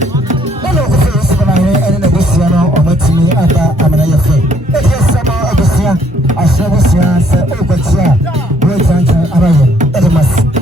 Hello, office for my and the Luciano or Matini Ata Amanayafe. If you're somehow a Lucia, I shall be sure, over here. Wait until Amaya, Edemas.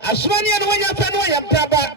asomani no wanya fa no ya mpaba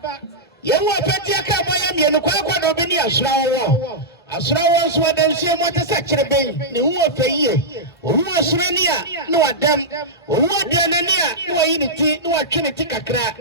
ye wo afati aka boya me no kwa no be ni asrawo asrawo so wadansie mo te sakire ben ne wo afayie wo asomani a no adam wo adanani a no yi ne ti no atwe ne ti kakra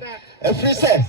afiri se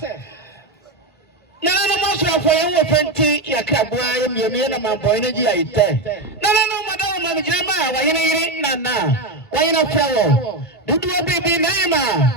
nana mo asrafo ye wo fanti ya kraboa ye miemie na mamboy ne gi ayite nana madam ma gire ma wa yene yire nana wa yene frawo dudu bibi naima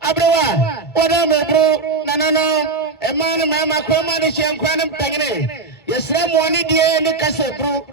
abrewa wada mebro nanano emane mama ko ma de chenkwa ne mpagene yesra mo ni die ne kase bro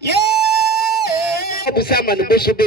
ye obusama no beshebe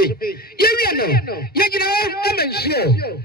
ye wi no ye gina amanhio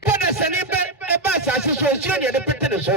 poda sane ba asase so sire de pete ne so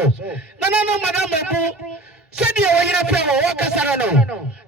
nanano madam mebro sedi o yira pe wo wakasara no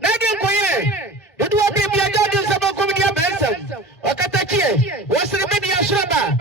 na de nkoye dudu bibi ajade sabo komidi abensam wakatakie wasire be ni asraba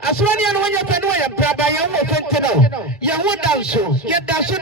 asrani anu wanya pe no ya braba ya wo fente no ya wo danso ya danso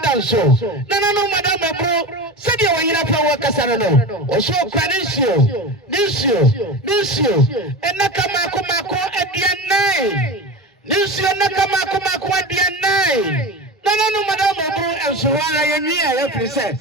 nanano madam mebro sedi o yira pe wo wakasara no o so kwanisio nisio enaka mako edianai nisio enaka mako edianai nanano madam mebro ensowa ya nyi ya frise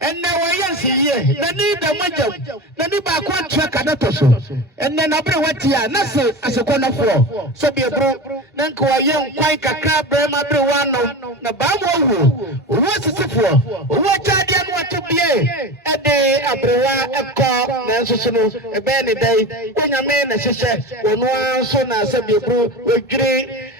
enna wayansi ye nani da majam nani ba ko traka na toso enna na bre watia na se asekona fo so be bro nan ko wayen kwai kakra bre ma bre wano na ba mo wo sisifo wo chade no atobie ede abrewa eko na nsoso no ebe ne dai onyame na hyehyɛ ono anso na se be bro wodwire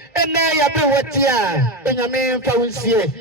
enna ya bre watia onyame mfa wonsie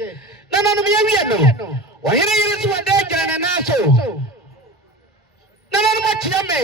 nana no me wie no wayere yere so wada gira na naso nana no matia me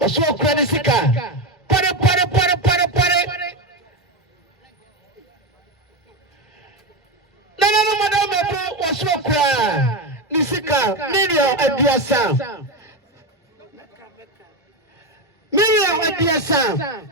oso okura ne sika pare nana no madam mebro oso okura ne sika million abiasa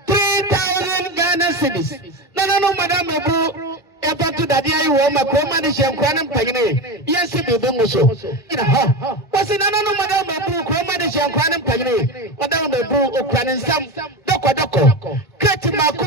3,000 Ghana cedis nana no madam mebro ever to that year, you want my command is young Quanum Pagane. Yes, it will be so. Was it another madam of command is young Quanum Pagane? Madame the Bro of Quanin Sam, Doko, Cutting Maku,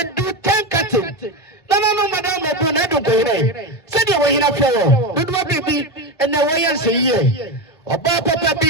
and do 10 cutting. No, madame of Brunado Gore. Said you were in a floor. Good one, baby, and the way I say ye. Or Papa B.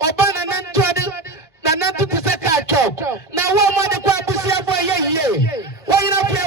Or Banana Nanatu to Saka chop. Now, one mother Quapusia for ye. Why you not play?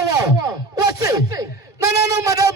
What's it? No, madam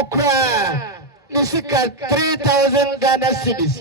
Okra. Nisika 3,000 Ghana cedis.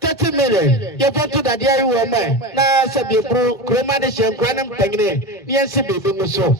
30 million. You want to that year you were mine. Now, Sabi Bro, Cromadish and Granum Pagane. Yes, baby, Musso.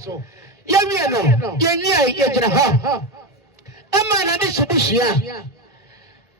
Yamiano, Yanya, a man and distribution.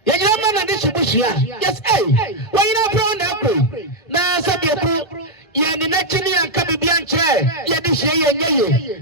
Yaman and distribution. Yes, eh? Why you not brown apple? Now, Sabi Bro. Ye naturally and come beyond chair. Ye dish ye.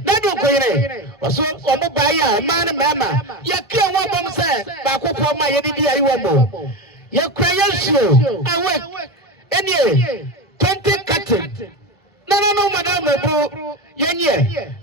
Nadu Quere. So, Omobaya, man, mamma. Ye kill one bomb say, Baku for my idea. Ye creation. I went. Any 20 cutting. No, madam, bro. Ye.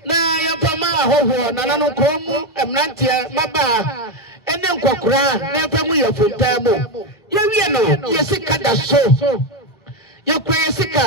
Na Yapama, ho, Nanano Comu, and Nantia, Maba. And then Quakra, never we are from Tamo. You know, yes, it cut us so. You pay sika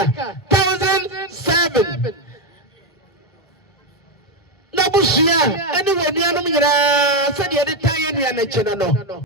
1,007. Nabushia, anyway, the enemy said you had tired and a channel. No.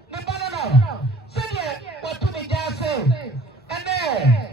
Said what to me, and there.